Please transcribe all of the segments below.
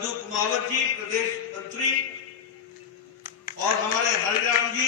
मधु कुमावत जी प्रदेश मंत्री और हमारे हरिराम जी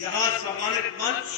यहाँ सम्मानित मंच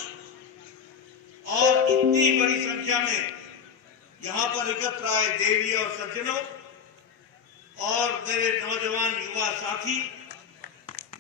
और इतनी बड़ी संख्या में यहाँ पर एकत्र आए देवी और सज्जनों और मेरे नौजवान युवा साथी,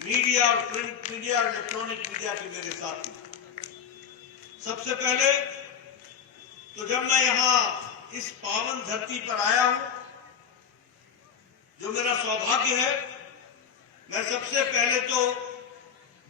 मीडिया और प्रिंट मीडिया और इलेक्ट्रॉनिक मीडिया के मेरे साथी, सबसे पहले तो जब मैं यहाँ इस पावन धरती पर आया हूं, जो मेरा सौभाग्य है, मैं सबसे पहले तो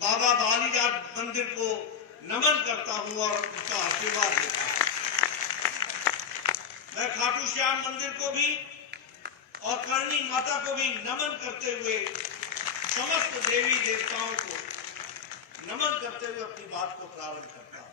बाबा बालीनाथ मंदिर को नमन करता हूं और उनका आशीर्वाद लेता हूं। मैं खाटू श्याम मंदिर को भी और करणी माता को भी नमन करते हुए, समस्त देवी देवताओं को नमन करते हुए अपनी बात को प्रारंभ करता हूं।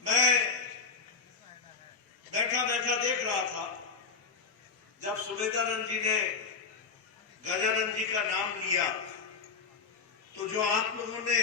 मैं बैठा बैठा देख रहा था, जब सुबेदानंद जी ने गजानंद जी का नाम लिया तो जो आप लोगों ने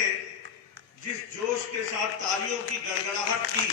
जिस जोश के साथ तालियों की गड़गड़ाहट की,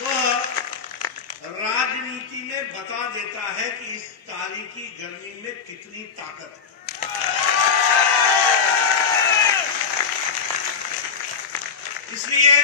वह राजनीति में बता देता है कि इस ताली की गर्मी में कितनी ताकत है। इसलिए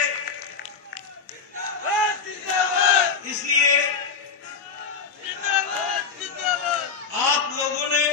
आप लोगों ने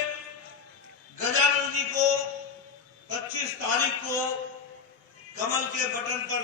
गजानंद जी को 25 तारीख को कमल के बटन पर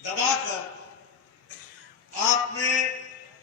दबाकर आपने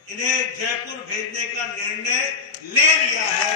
इन्हें जयपुर भेजने का निर्णय ले लिया है।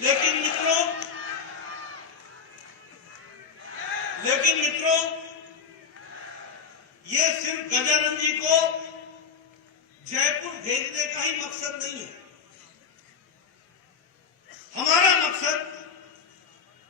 लेकिन मित्रों, ये सिर्फ गजानंद जी को जयपुर भेजने का ही मकसद नहीं है। हमारा मकसद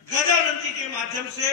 गजानंद जी के माध्यम से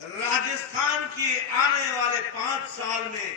राजस्थान के आने वाले 5 साल में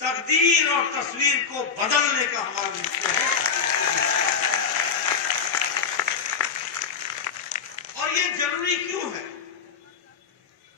तकदीर और तस्वीर को बदलने का हमारा लक्ष्य है। और ये जरूरी क्यों है?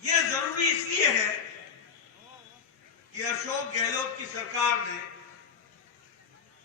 ये जरूरी इसलिए है कि अशोक गहलोत की सरकार ने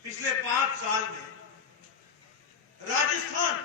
पिछले 5 साल में राजस्थान,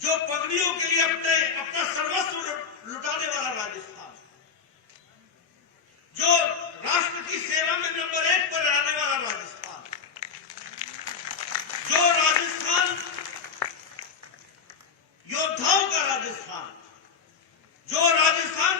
जो पगड़ियों के लिए अपना सर्वस्व लुटाने वाला राजस्थान, जो राष्ट्र की सेवा में नंबर 1 पर रहने वाला राजस्थान, जो राजस्थान योद्धाओं का राजस्थान, जो राजस्थान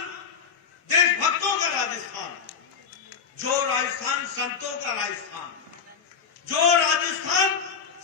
देशभक्तों का राजस्थान, जो राजस्थान संतों का राजस्थान, जो राजस्थान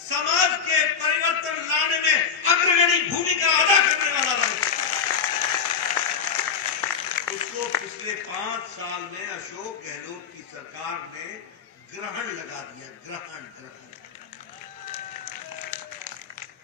समाज के परिवर्तन लाने में अग्रगणी भूमिका अदा करने वाला राजस्थान, उसको पिछले 5 साल में अशोक गहलोत की सरकार ने ग्रहण लगा दिया। ग्रहण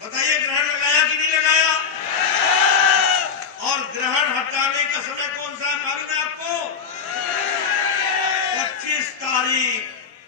बताइए, ग्रहण लगाया कि नहीं लगाया? और ग्रहण हटाने का समय कौन सा है मालूम है आपको?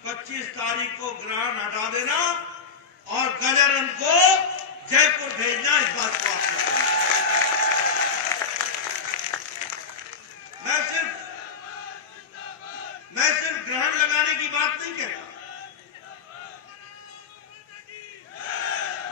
25 तारीख को ग्रहण हटा देना और गजानंद को जयपुर भेजना। इस बात को आप मैं सिर्फ ग्रहण लगाने की बात नहीं कहता।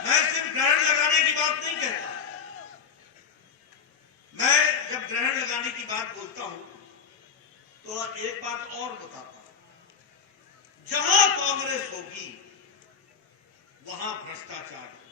मैं सिर्फ ग्रहण लगाने की बात नहीं कहता। मैं जब ग्रहण लगाने की बात बोलता हूं तो एक बात और बताता हूं। जहां कांग्रेस होगी वहां भ्रष्टाचार होगा।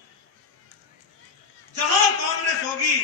जहां कांग्रेस होगी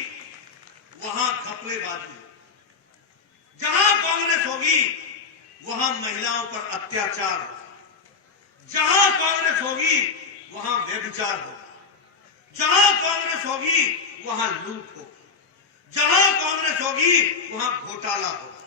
वहां घपलेबाजी होगी। जहां कांग्रेस होगी वहां महिलाओं पर अत्याचार होगा। जहां कांग्रेस होगी वहां व्यभिचार होगा। जहां कांग्रेस होगी वहां लूट होगी। जहां कांग्रेस होगी वहां घोटाला होगा।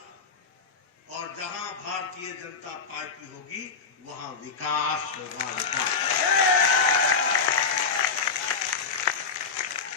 और जहां भारतीय जनता पार्टी होगी वहां विकास होगा।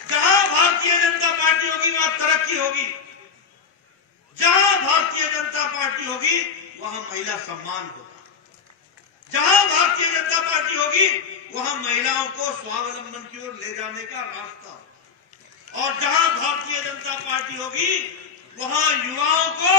जहां भारतीय जनता पार्टी होगी वहां तरक्की होगी। जहां भारतीय जनता पार्टी होगी वहां महिला सम्मान होगा। जहां भारतीय जनता पार्टी होगी वहां महिलाओं को स्वावलंबन की ओर ले जाने का रास्ता होगा। और जहां भारतीय जनता पार्टी होगी वहां युवाओं को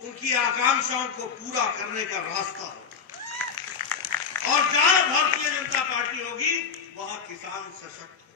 उनकी आकांक्षाओं को पूरा करने का रास्ता होगा और जहां भारतीय जनता पार्टी होगी वहां किसान सशक्त हो।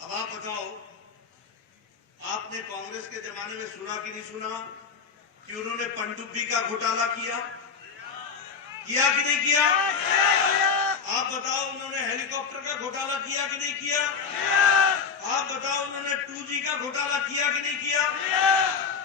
अब आप बताओ, आपने कांग्रेस के जमाने में सुना कि नहीं सुना कि उन्होंने पनडुब्बी का घोटाला किया कि नहीं किया? आप बताओ, उन्होंने हेलीकॉप्टर का घोटाला किया कि नहीं किया? आप बताओ, उन्होंने 2G का घोटाला किया कि नहीं किया?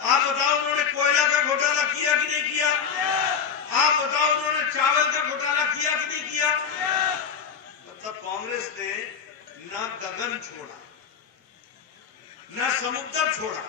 आप बताओ, उन्होंने कोयला का घोटाला किया कि नहीं किया? आप बताओ, उन्होंने चावल का घोटाला किया कि नहीं किया? मतलब कांग्रेस ने न गगन छोड़ा, न समुद्र छोड़ा,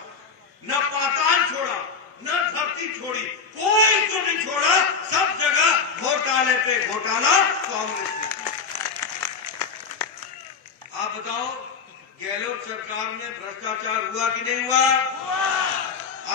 न पाताल छोड़ा, न धरती छोड़ी, कोई तो नहीं छोड़ा, सब जगह घोटाले पे घोटाला कांग्रेस ने किया। आप बताओ, गहलोत सरकार में भ्रष्टाचार हुआ कि नहीं हुआ?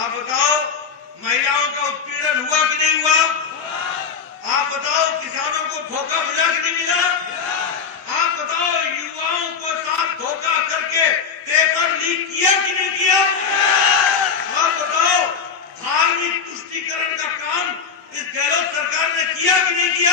आप बताओ, महिलाओं का उत्पीड़न हुआ कि नहीं हुआ? आप बताओ, किसानों को धोखा मिला कि नहीं मिला? आप बताओ, युवाओं को साथ धोखा करके पेपर लीक किया कि नहीं किया? आप बताओ, धार्मिक तुष्टीकरण का काम इस गहलोत सरकार ने किया कि नहीं किया?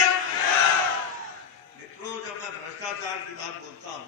मित्रों, जब मैं भ्रष्टाचार की बात बोलता हूं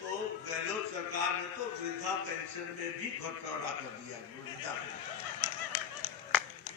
तो गहलोत सरकार ने तो वृद्धा पेंशन में भी घोटाला कर दिया।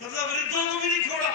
मतलब वृद्धों को भी नहीं छोड़ा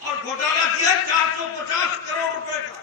और घोटाला किया 450 करोड़ रुपए का।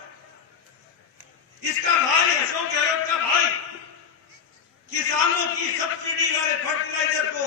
इसका भाई अशोक गहलोत का भाई किसानों की सब्सिडी वाले फर्टिलाइजर को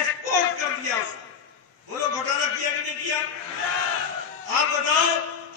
एक्सपोर्ट कर दिया उसने। बोलो, घोटाला किया कि नहीं किया? आप बताओ,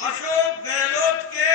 अशोक गहलोत के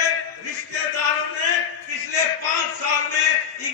रिश्तेदारों ने पिछले 5 साल में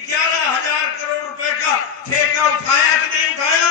11,000 करोड़ रुपए का ठेका उठाया कि नहीं उठाया?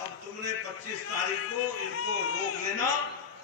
अब तुमने 25 तारीख को इनको रोक लेना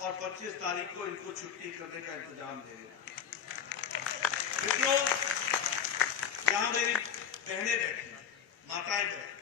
और 25 तारीख को इनको छुट्टी करने का इंतजाम दे देना। मित्रों, यहां मेरी बहनें बैठी, माताएं बैठी,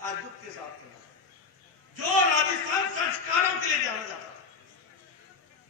आज दुख के साथ कहना, जो राजस्थान संस्कारों के लिए जाना जाता है,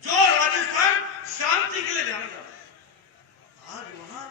जो राजस्थान शांति के लिए जाना जाता है, आज वहां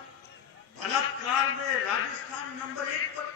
बलात्कार में राजस्थान नंबर 1 पर,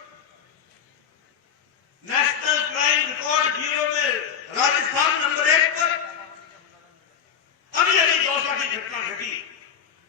नेशनल क्राइम रिकॉर्ड ब्यूरो में राजस्थान नंबर 1 पर। अभी अभी दौसा की घटना घटी,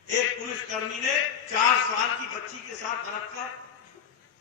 एक पुलिसकर्मी ने 4 साल की बच्ची के साथ बलात्कार।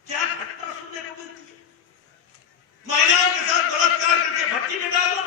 क्या घटना सुनने को मिलती है? महिलाओं के साथ बलात्कार करके भट्टी में डालना,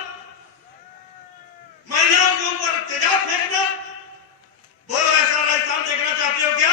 महिलाओं के ऊपर तेजाब फेंकना। बोलो, ऐसा राजस्थान देखना चाहते हो क्या?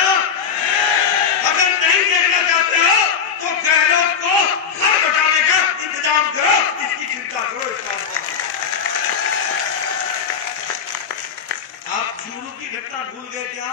अगर नहीं देखना चाहते हो तो गहलोत को घर बचाने का इंतजाम करो, इसकी चिंता करो। इस काम को आप चूरू की घटना भूल गए क्या?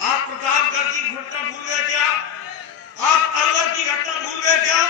आप प्रतापगढ़ की घटना भूल गए क्या? आप अलवर की घटना भूल गए क्या?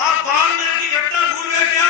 आप बाड़मेर की घटना भूल गए क्या?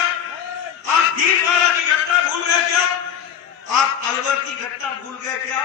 आप भीलवाड़ा की घटना भूल गए क्या? आप अलवर की घटना भूल गए क्या?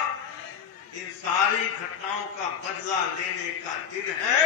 इन सारी घटनाओं का बदला लेने का दिन है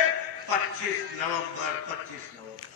25 नवंबर। 25 नवंबर।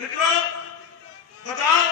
मित्रों, बताओ,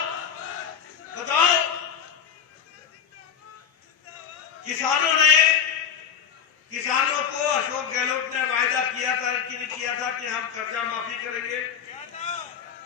किसानों को अशोक गहलोत ने वायदा किया था कि नहीं किया था कि हम कर्जा माफी करेंगे?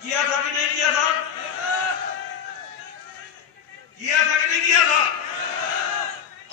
किया था कि नहीं किया था? किया था कि नहीं किया था?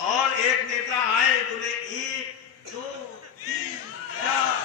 और एक नेता आए, बोले 1 2 3 4।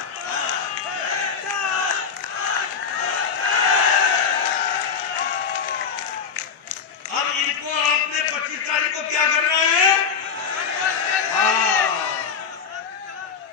अब इनको आपने 25 तारीख को क्या करना है?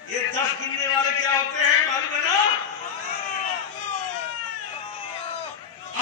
ये 10 गिनने वाले क्या होते हैं मालूम है ना?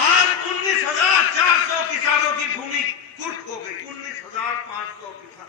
आज 19,400 किसानों की भूमि कुर्क हो गई। 19,400 किसान।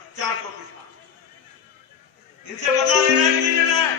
इनसे बदला लेना है कि नहीं लेना है?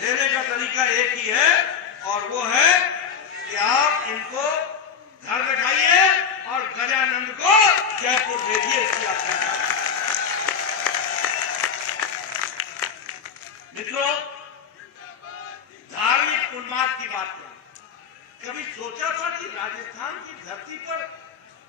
लेने का तरीका एक ही है और वो है कि आप इनको घर बैठाइए और गजानंद को जयपुर भेजिए। इसकी आपका मित्रों, धार्मिक उन्माद की बात करें। कभी सोचा था कि राजस्थान की धरती पर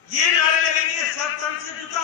ये नारे लगेंगे, सब तन से जुदा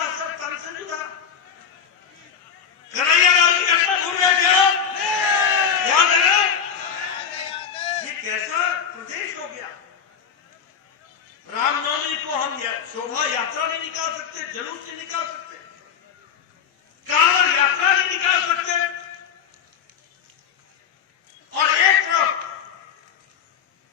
यात्रा नहीं निकाल सकते, जुलूस नहीं निकाल सकते, कांवड़ यात्रा नहीं निकाल सकते। और एक तरफ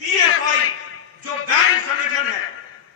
पीएफआई जो बैंड संगठन है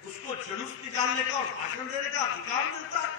उसको जुलूस निकालने का और भाषण देने का अधिकार मिलता है।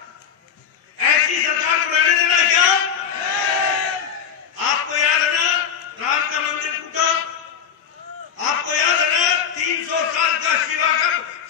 ऐसी सरकार को रहने देना है क्या? आपको याद है ना राम का मंदिर टूटा, आपको याद है ना 300 साल का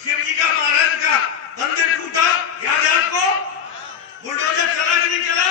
शिव जी का महाराज का मंदिर टूटा, याद है आपको? बुलडोजर चला कि नहीं चला?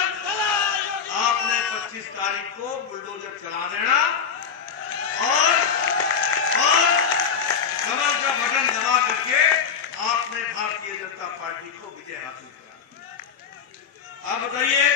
आपने 25 तारीख को बुलडोजर चला देना और कमल का बटन दबा करके आपने भारतीय जनता पार्टी को विजय हासिल करा। आप बताइए,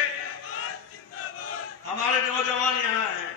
हमारे नौजवान यहाँ हैं,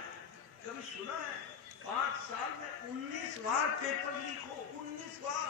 कभी सुना है 5 साल में 19 बार पेपर लीक हो? 19 बार।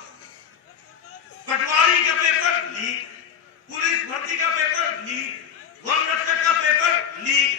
पटवारी का पेपर लीक, पुलिस भर्ती का पेपर लीक, वन रक्षक का पेपर लीक,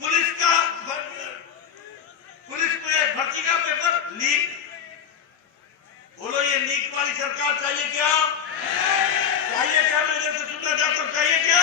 पुलिस भर्ती का पेपर लीक। बोलो, ये लीक वाली सरकार चाहिए क्या? चाहिए क्या? मैं जैसे सुनना चाहता हूं, चाहिए क्या?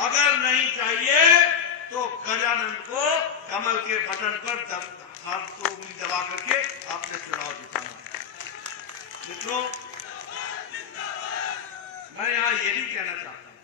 अगर नहीं चाहिए तो गजानंद को कमल के बटन पर हाथ को उंगली दबा करके आपने चुनाव जिताना है। मित्रों, मैं यहां ये भी कहना चाहता हूं,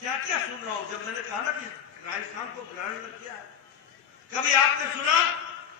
क्या क्या सुन रहा हूं। जब मैंने कहा ना कि राजस्थान को ग्रहण न किया है, कभी आपने सुना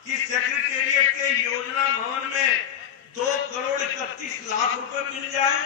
कि सेक्रेटेरिएट के योजना भवन में 2 करोड़ 31 लाख रुपए मिल जाए?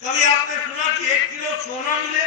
कभी आपने सुना कि 1 किलो सोना मिले?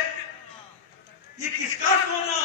ये किसका सोना?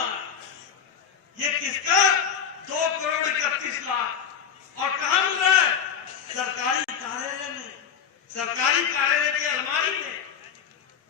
ये किसका? 2 करोड़ 31 लाख। और कहां मिल रहा है? सरकारी कार्यालय में, सरकारी कार्यालय की अलमारी में।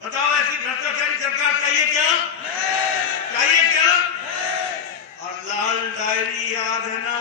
बताओ, ऐसी भ्रष्टाचारी सरकार चाहिए क्या? चाहिए क्या? और लाल डायरी याद है ना?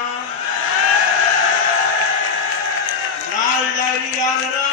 लाल डायरी याद है ना?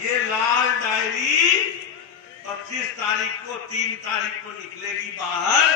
ये लाल डायरी 25 तारीख को 3 तारीख को निकलेगी बाहर,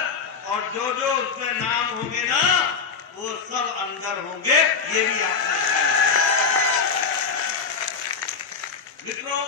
और जो उसमें नाम होंगे ना वो सब अंदर होंगे। ये भी आपने मित्रों,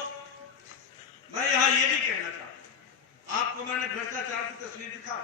मैं यहां ये भी कहना चाहता हूं, आपको मैंने भ्रष्टाचार की तस्वीर दिखा,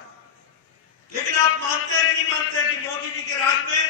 लेकिन आप मानते हैं कि नहीं मानते हैं कि मोदी जी के राज में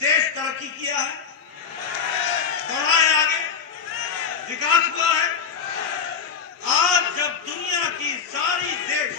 देश तरक्की किया है, बढ़ा है, आगे विकास हुआ है। आज जब दुनिया की सारी देश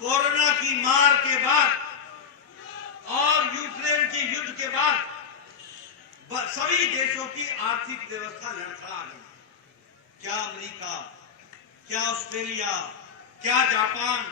कोरोना की मार के बाद और यूक्रेन के युद्ध के बाद सभी देशों की आर्थिक व्यवस्था लड़खड़ा गई। क्या अमेरिका, क्या ऑस्ट्रेलिया, क्या जापान,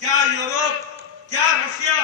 क्या यूरोप, क्या रशिया,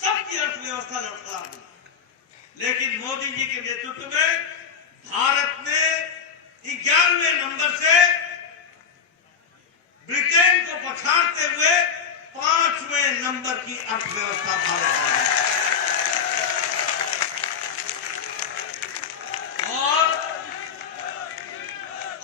सबकी अर्थव्यवस्था लड़खड़ा गई। लेकिन मोदी जी के नेतृत्व में भारत ने 11वें नंबर से ब्रिटेन को पछाड़ते हुए 5वें नंबर की अर्थव्यवस्था भारत में।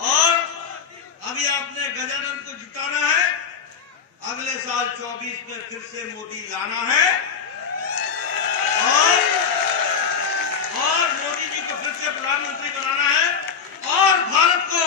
और अभी आपने गजानंद को जिताना है, अगले साल 24 में फिर से मोदी लाना है, और मोदी जी को फिर से प्रधानमंत्री बनाना है, और भारत को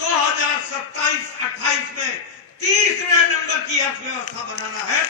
2027-28 में 3रे नंबर की अर्थव्यवस्था बनाना है।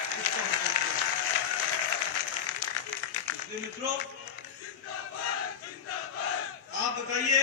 इसलिए मित्रों, आप बताइए,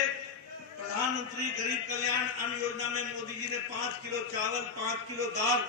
प्रधानमंत्री गरीब कल्याण अन्न योजना में मोदी जी ने 5 किलो चावल, 5 किलो दाल,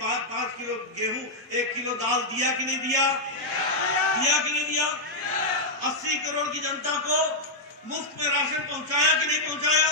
5 किलो गेहूं, 1 किलो दाल दिया कि नहीं दिया? दिया कि नहीं दिया? 80 करोड़ की जनता को मुफ्त में राशन पहुंचाया कि नहीं पहुंचाया?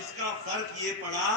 इसका फर्क ये पड़ा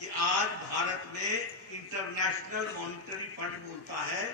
कि आज भारत में इंटरनेशनल मॉनिटरी फंड बोलता है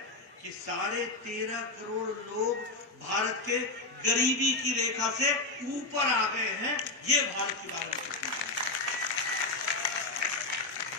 कि 13.5 करोड़ लोग भारत के गरीबी की रेखा से ऊपर आ गए हैं। ये भारत की बात है।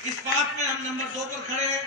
इस बात में हम नंबर 2 पर खड़े हैं।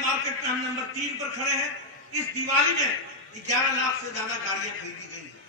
मार्केट में हम नंबर 3 पर खड़े हैं। इस दिवाली में 11 लाख से ज्यादा गाड़ियां खरीदी गई हैं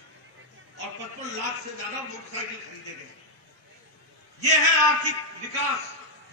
और 55 लाख से ज्यादा मोटरसाइकिल खरीदे गए। यह है आर्थिक विकास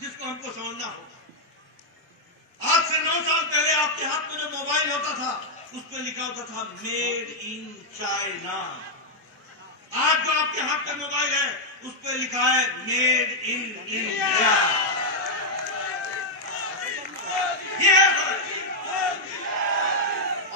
जिसको हमको समझना होगा। आज से 9 साल पहले आपके हाथ में जो मोबाइल होता था उस पर लिखा होता था मेड इन चाइना। आज जो आपके हाथ में मोबाइल है उस पर लिखा है मेड इन इंडिया।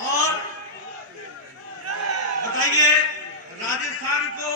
और बताइए, राजस्थान को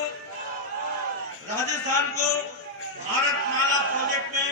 भारतमाला प्रोजेक्ट में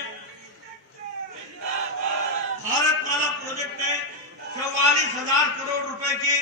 44,000 करोड़ रुपए की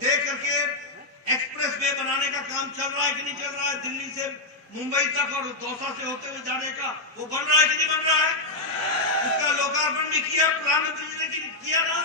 दे करके एक्सप्रेस वे बनाने का काम चल रहा है कि नहीं चल रहा है? दिल्ली से मुंबई तक और दौसा से होते हुए जाने का वो बन रहा है कि नहीं बन रहा है? उसका लोकार्पण भी किया प्रधानमंत्री जी ने किया ना?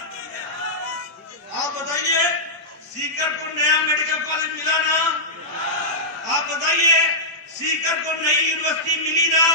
आप बताइए, सीकर को नया मेडिकल कॉलेज मिला ना? आप बताइए, सीकर को नई यूनिवर्सिटी मिली ना?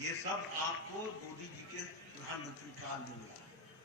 ये सब आपको मोदी जी के प्रधानमंत्री काल में मिला।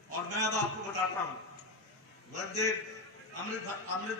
और मैं अब आपको बताता हूं, वंदे अमृत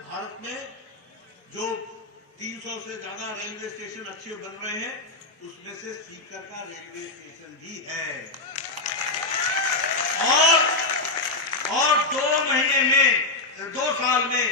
भारत में जो 300 से ज्यादा रेलवे स्टेशन अच्छे बन रहे हैं उसमें से सीकर का रेलवे स्टेशन भी है। और 2 साल में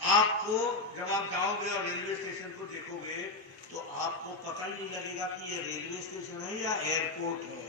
आपको जब आप जाओगे और रेलवे स्टेशन को देखोगे तो आपको पता ही नहीं लगेगा कि ये रेलवे स्टेशन है या एयरपोर्ट है।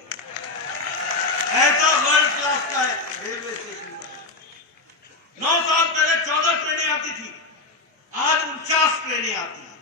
ऐसा वर्ल्ड क्लास का रेलवे स्टेशन। 9 साल पहले 14 ट्रेनें आती थी, आज 49 ट्रेनें आती हैं।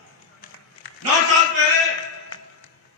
9 साल पहले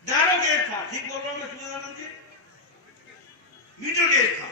नैरो गेज था, ठीक बोल रहा हूं मैं सुधानंद जी? मीटर गेज था,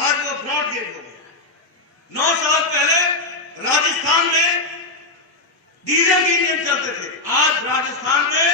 आज वो ब्रॉड गेज हो गया। 9 साल पहले राजस्थान में डीजल के इंजन चलते थे, आज राजस्थान में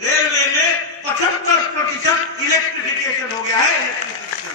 रेलवे में 75% इलेक्ट्रिफिकेशन हो गया है। इलेक्ट्रिफिकेशन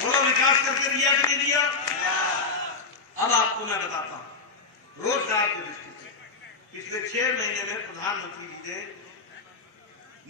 बोलो, विकास करके दिया कि नहीं दिया? अब आपको मैं बताता हूं, रोजगार की दृष्टि से पिछले 6 महीने में प्रधानमंत्री जी ने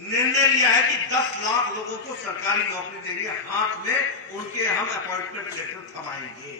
निर्णय लिया है कि 10 लाख लोगों को सरकारी नौकरी के लिए हाथ में उनके हम अपॉइंटमेंट लेटर थमाएंगे।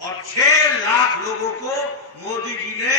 और 6 लाख लोगों को मोदी जी ने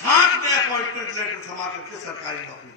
हाथ में अपॉइंटमेंट लेटर थमा करके सरकारी नौकरी दी।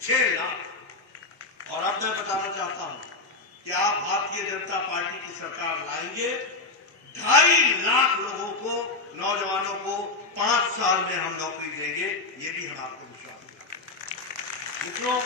6 लाख। और अब मैं बताना चाहता हूं कि आप भारतीय जनता पार्टी की सरकार लाएंगे, 2.5 लाख लोगों को, नौजवानों को 5 साल में हम नौकरी देंगे। ये भी हम आपको विश्वास दिलाते हैं। मित्रों,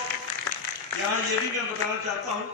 यहां ये भी मैं बताना चाहता हूं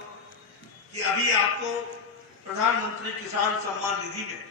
कि अभी आपको प्रधानमंत्री किसान सम्मान निधि में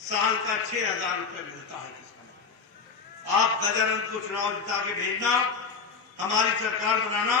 साल का 6,000 रुपए मिलता है किसानों। आप गजानंद को चुनाव जिता के भेजना, हमारी सरकार बनाना,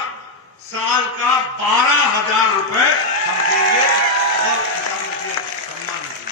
साल का 12,000 रुपए हम देंगे। और किसानों के सम्मान निधि,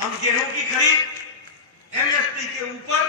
हम गेहूं की खरीद एमएसपी के ऊपर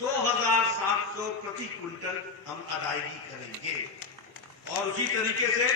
2,700 प्रति क्विंटल हम अदायगी करेंगे। और उसी तरीके से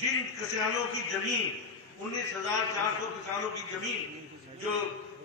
जिन किसानों की जमीन 19,400 किसानों की जमीन जो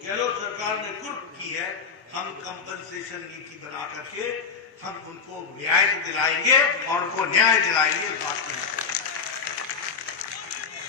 गहलोत सरकार ने कुर्क की है, हम कंपनसेशन नीति बना करके हम उनको न्याय दिलाएंगे और उनको न्याय दिलाएंगे। इस बात की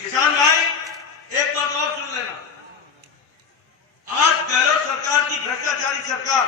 किसान भाई, एक बात और सुन लेना, आज गहलोत सरकार की भ्रष्टाचारी सरकार,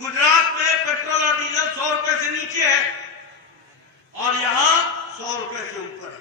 गुजरात में पेट्रोल और डीजल 100 रुपए से नीचे है और यहां 100 रुपए से ऊपर है।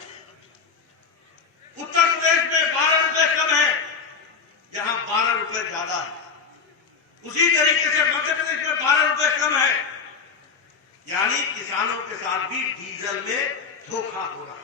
उत्तर प्रदेश में 12 रुपए कम है, यहां 12 रुपए ज्यादा है। उसी तरीके से मध्य प्रदेश में 12 रुपए कम है। यानी किसानों के साथ भी डीजल में धोखा हो रहा है।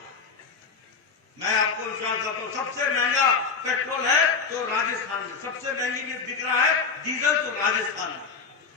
मैं आपको विश्वास करता हूं, सबसे महंगा पेट्रोल है तो राजस्थान में, सबसे महंगी में बिक रहा है डीजल तो राजस्थान में।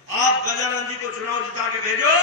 आप गजानंद जी को चुनाव जिता के भेजो,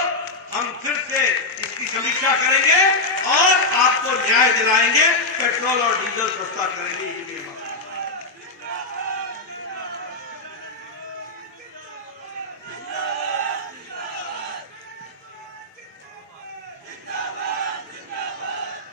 हम फिर से इसकी समीक्षा करेंगे और आपको न्याय दिलाएंगे, पेट्रोल और डीजल सस्ता करेंगे। ये भी बात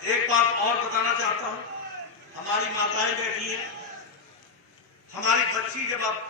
एक बात और बताना चाहता हूं, हमारी माताएं बैठी हैं, हमारी बच्ची जब अब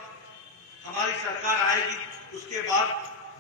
हमारी सरकार आएगी उसके बाद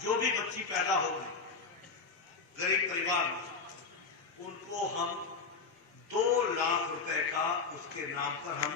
जो भी बच्ची पैदा होगी गरीब परिवार में, उनको हम 2 लाख रुपए का उसके नाम पर हम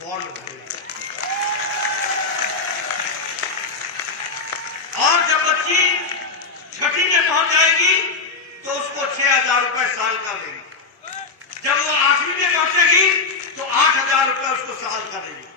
बॉन्ड भरेंगे। और जब बच्ची छठी में पहुंच जाएगी तो उसको 6,000 रुपए साल का देंगे। जब वो 8वीं में पहुंचेगी तो 8,000 रुपए उसको साल का देंगे।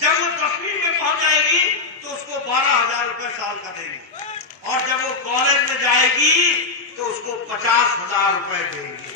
जब वो 10वीं में पहुंच जाएगी तो उसको 12,000 रुपए साल का देंगे। और जब वो कॉलेज में जाएगी तो उसको 50,000 रुपए देंगे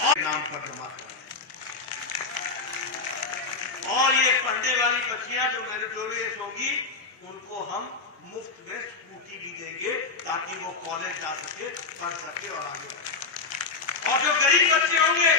और नाम पर जमा करेंगे। और ये पढ़ने वाली बच्चियां जो मेरिटोरियस होगी उनको हम मुफ्त में स्कूटी भी देंगे ताकि वो कॉलेज जा सके, पढ़ सके और आगे बढ़े। और जो गरीब बच्चे होंगे,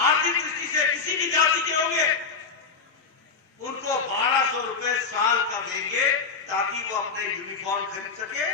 आर्थिक दृष्टि से किसी भी जाति के होंगे, उनको 1,200 रुपए साल का देंगे ताकि वो अपने यूनिफॉर्म खरीद सके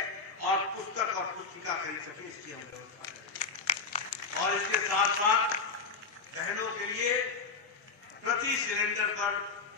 और पुस्तक और पुस्तिका खरीद सके। इसकी हम व्यवस्था करेंगे। और इसके साथ साथ बहनों के लिए प्रति सिलेंडर पर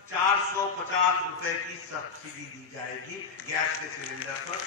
450 रुपए की सब्सिडी दी जाएगी गैस के सिलेंडर पर।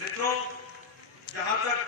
मित्रों, जहां तक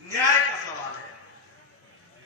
न्याय का सवाल है,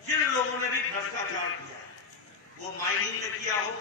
जिन लोगों ने भी भ्रष्टाचार किया है, वो माइनिंग में किया हो,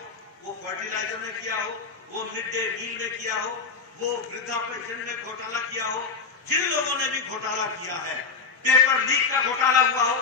वो फर्टिलाइजर में किया हो, वो मिड डे मील में किया हो, वो वृद्धा पेंशन में घोटाला किया हो, जिन लोगों ने भी घोटाला किया है, पेपर लीक का घोटाला हुआ हो,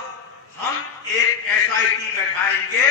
हम एक SIT बैठाएंगे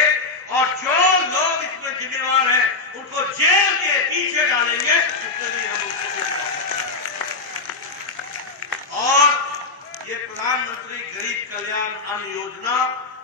और जो लोग इसमें जिम्मेवार हैं उनको जेल के पीछे डालेंगे, जितने भी हम उसको। और ये प्रधानमंत्री गरीब कल्याण अन्न योजना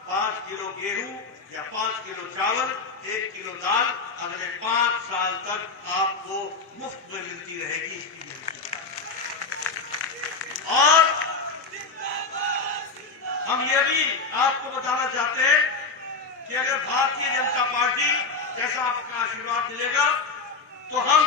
5 किलो गेहूं या 5 किलो चावल, 1 किलो दाल अगले 5 साल तक आपको मुफ्त में मिलती रहेगी। इसकी और हम ये भी आपको बताना चाहते हैं कि अगर भारतीय जनता पार्टी जैसा आपका आशीर्वाद मिलेगा तो हम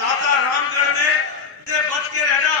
दाता रामगढ़ में से बच के रहना